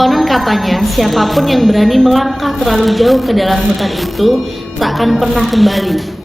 Konon katanya, siapapun yang berani melangkah terlalu jauh ke dalam hutan itu tak akan pernah kembali.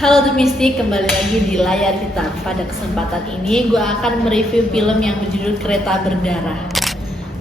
Halo The Mystic, kembali lagi di layar hitam. Pada kesempatan ini gue akan mereview film yang berjudul Kereta Berdarah.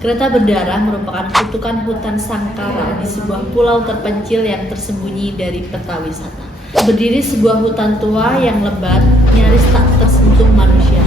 Kereta Berdarah merupakan kutukan hutan Sangkara di sebuah pulau terpencil yang tersembunyi dari peta wisata. Berdiri sebuah hutan tua yang lebat, nyaris tak tersentuh manusia.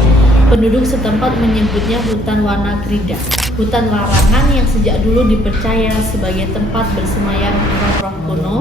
Penduduk setempat menyebutnya hutan Wanagrida, hutan larangan yang sejak dulu dipercaya sebagai tempat bersemayam roh-roh kuno,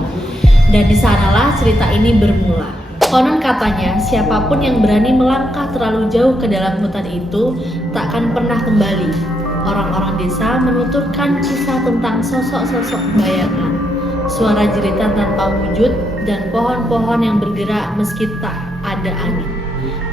dan di sanalah cerita ini bermula. Konon katanya, siapapun yang berani melangkah terlalu jauh ke dalam hutan itu tak akan pernah kembali. Orang-orang desa menuturkan kisah tentang sosok-sosok bayangan, suara jeritan tanpa wujud, dan pohon-pohon yang bergerak meski tak ada angin.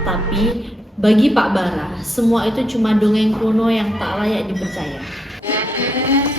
Tapi bagi Pak Bara, semua itu cuma dongeng kuno yang tak layak dipercaya.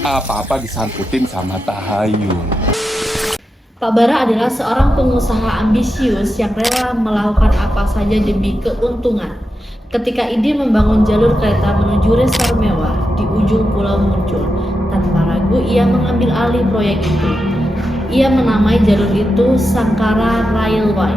Apa-apa disangkutin sama tahayul. Pak Bara adalah seorang pengusaha ambisius yang rela melakukan apa saja demi keuntungan. Ketika ide membangun jalur kereta menuju resor mewah di ujung pulau muncul, tanpa ragu ia mengambil alih proyek itu. Ia menamai jalur itu Sangkara Railway,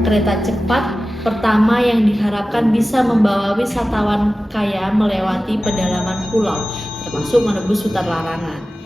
kereta cepat pertama yang diharapkan bisa membawa wisatawan kaya melewati pedalaman pulau, termasuk menembus hutan larangan.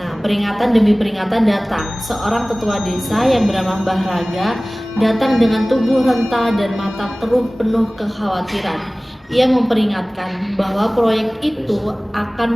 Nah, peringatan demi peringatan datang. Seorang tetua desa yang bernama Mbah Raga datang dengan tubuh renta dan mata keruh penuh kekhawatiran. Ia memperingatkan bahwa proyek itu akan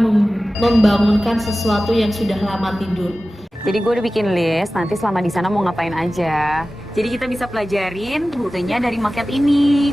membangunkan sesuatu yang sudah lama tidur. Jadi gue udah bikin list, nanti selama di sana mau ngapain aja. Jadi kita bisa pelajarin rutenya dari maket ini.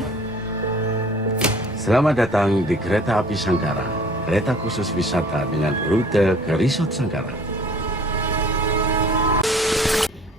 Selamat datang di Kereta Api Sangkara, kereta khusus wisata dengan rute ke Resort Sangkara.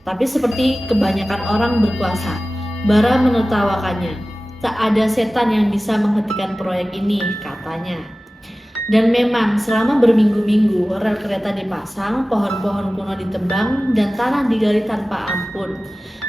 Tapi seperti kebanyakan orang berkuasa, Bara menertawakannya. Tak ada setan yang bisa menghentikan proyek ini, katanya. Dan memang selama berminggu-minggu rel kereta dipasang, pohon-pohon kuno ditebang, dan tanah digali tanpa ampun.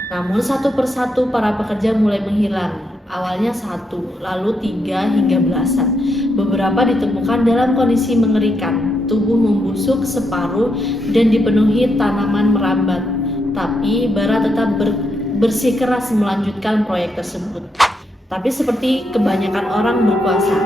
Namun satu persatu para pekerja mulai menghilang. Awalnya 1, lalu 3 hingga belasan. Beberapa ditemukan dalam kondisi mengerikan, tubuh membusuk separuh dan dipenuhi tanaman merambat. Tapi Bara tetap bersikeras melanjutkan proyek tersebut. Tapi seperti kebanyakan orang berkuasa,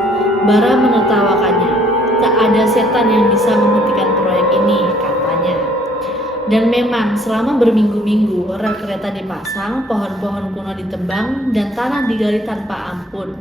Bara menertawakannya. Tak ada setan yang bisa menghentikan proyek ini, katanya. Dan memang selama berminggu-minggu rel kereta dipasang, pohon-pohon kuno ditebang, dan tanah digali tanpa ampun.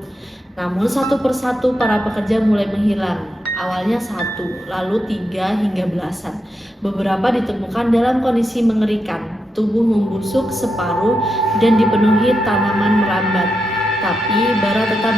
Namun satu persatu para pekerja mulai menghilang. Awalnya 1, lalu 3 hingga belasan. Beberapa ditemukan dalam kondisi mengerikan, tubuh membusuk separuh dan dipenuhi tanaman merambat. Tapi Bara tetap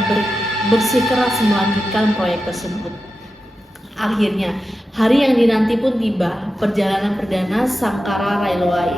bersikeras melanjutkan proyek tersebut. Akhirnya, hari yang dinanti pun tiba, perjalanan perdana Sangkara Railway.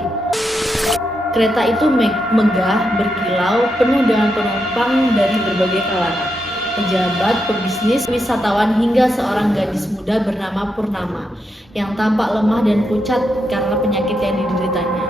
Kereta itu megah, berkilau, penuh dengan penumpang dari berbagai kalangan. Pejabat, pebisnis, wisatawan, hingga seorang gadis muda bernama Purnama yang tampak lemah dan pucat karena penyakit yang dideritanya.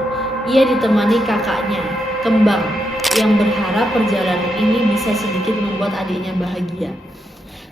Ia ditemani kakaknya, Kembang, yang berharap perjalanan ini bisa sedikit membuat adiknya bahagia.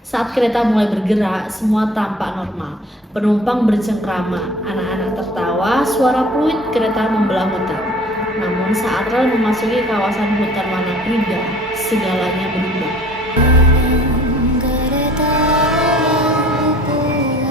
Saat kereta mulai bergerak, semua tampak normal. Penumpang bercengkrama, anak-anak tertawa, suara fluid kereta membelah hutan. Namun saat rel memasuki kawasan hutan Wanagrida, segalanya berubah.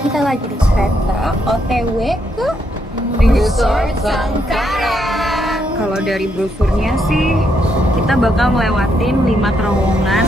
Kita lagi di kereta OTW ke Resort Sangkara. Kalau dari brosurnya sih, kita bakal ngelewatin 5 terowongan.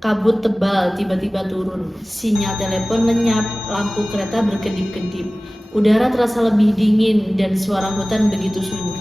Kabut tebal tiba-tiba turun, sinyal telepon lenyap, lampu kereta berkedip-kedip, udara terasa lebih dingin dan suara hutan begitu sunyi,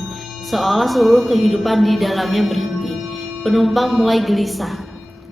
seolah seluruh kehidupan di dalamnya berhenti. Penumpang mulai gelisah,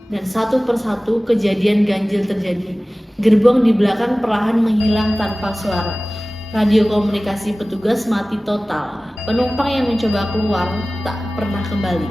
dan satu persatu kejadian ganjil terjadi. Gerbong di belakang perlahan menghilang tanpa suara. Radio komunikasi petugas mati total. Penumpang yang mencoba keluar tak pernah kembali.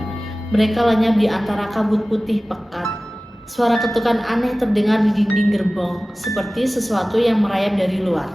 Mereka lenyap di antara kabut putih pekat. Suara ketukan aneh terdengar di dinding gerbong, seperti sesuatu yang merayap dari luar.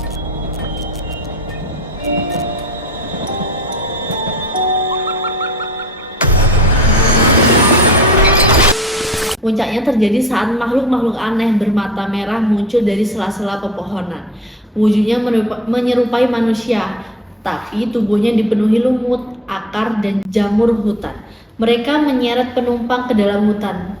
Puncaknya terjadi saat makhluk-makhluk aneh bermata merah muncul dari sela-sela pepohonan. Wujudnya menyerupai manusia, tapi tubuhnya dipenuhi lumut, akar, dan jamur hutan. Mereka menyeret penumpang ke dalam hutan.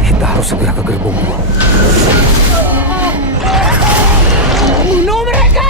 Kita harus segera ke gerbong gua. Bunuh mereka!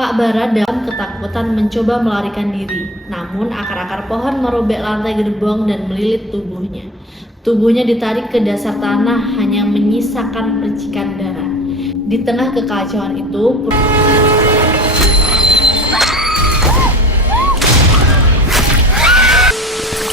Pak Bara dalam ketakutan mencoba melarikan diri, namun akar-akar pohon merobek lantai gerbong dan melilit tubuhnya. Tubuhnya ditarik ke dasar tanah, hanya menyisakan percikan darah. Di tengah kekacauan itu,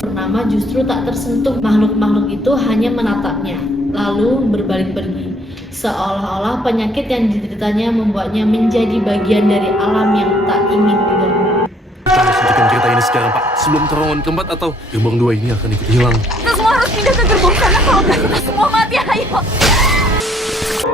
Purnama justru tak tersentuh. Makhluk-makhluk itu hanya menatapnya, lalu berbalik pergi. Seolah-olah penyakit yang dideritanya membuatnya menjadi bagian dari alam yang tak ingin diganggu. Kita harus hentikan kereta ini sekarang, Pak. Sebelum terowongan keempat atau gerbong 2 ini akan ikut hilang. Kita semua harus pindah ke gerbong sana, kalau nggak kita semua mati, ayo!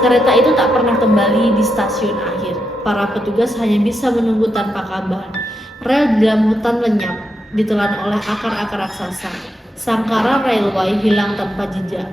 Kereta itu tak pernah kembali di stasiun akhir. Para petugas hanya bisa menunggu tanpa kabar. Rel di dalam hutan lenyap, ditelan oleh akar-akar raksasa. Sangkara Railway hilang tanpa jejak.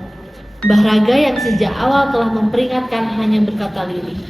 Bahraga yang sejak awal telah memperingatkan hanya berkata lirih.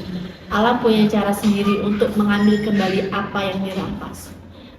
Alam punya cara sendiri untuk mengambil kembali apa yang dirampas.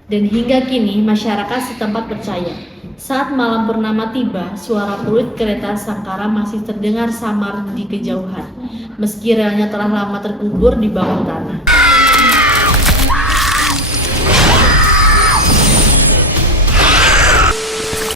Dan hingga kini masyarakat setempat percaya. Saat malam purnama tiba, suara peluit kereta Sangkara masih terdengar samar di kejauhan, meski relnya telah lama terkubur di bawah tanah.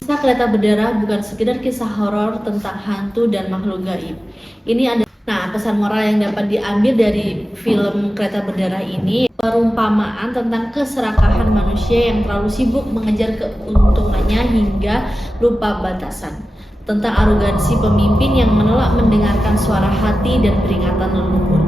Kisah kereta berdarah bukan sekedar kisah horor tentang hantu dan makhluk gaib. Ini ada pesan moral yang dapat diambil dari film Kereta Berdarah ini, perumpamaan tentang keserakahan manusia yang terlalu sibuk mengejar keuntungannya hingga lupa batasan. Tentang arogansi pemimpin yang menolak mendengarkan suara hati dan peringatan leluhur.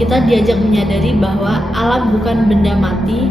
Kita diajak menyadari bahwa alam bukan benda mati,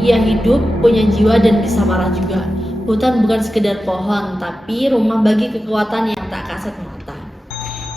ia hidup, punya jiwa dan bisa marah juga. Hutan bukan sekedar pohon, tapi rumah bagi kekuatan yang tak kasat mata.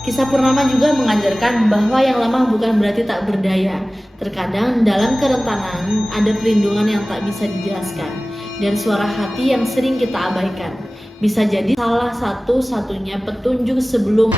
Kisah Purnama juga mengajarkan bahwa yang lemah bukan berarti tak berdaya. Terkadang dalam kerentanan ada perlindungan yang tak bisa dijelaskan, dan suara hati yang sering kita abaikan. Bisa jadi salah satu-satunya petunjuk sebelum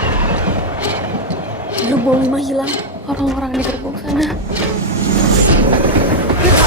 Gerbong 5 hilang, orang-orang di gerbong sana.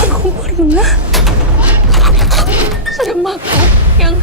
Aku pernah ada makhluk yang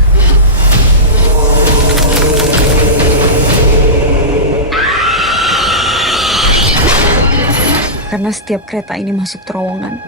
karena setiap kereta ini masuk terowongan.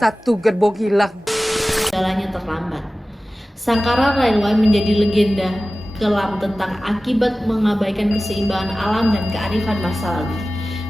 1 gerbong hilang. jalannya terlambat. Sangkara Railway menjadi legenda kelam tentang akibat mengabaikan keseimbangan alam dan kearifan masa lalu.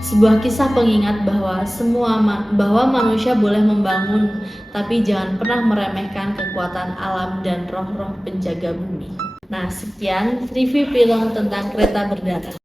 Sebuah kisah pengingat bahwa manusia boleh membangun, tapi jangan pernah meremehkan kekuatan alam dan roh-roh penjaga bumi. Nah, sekian review film tentang Kereta Berdarah.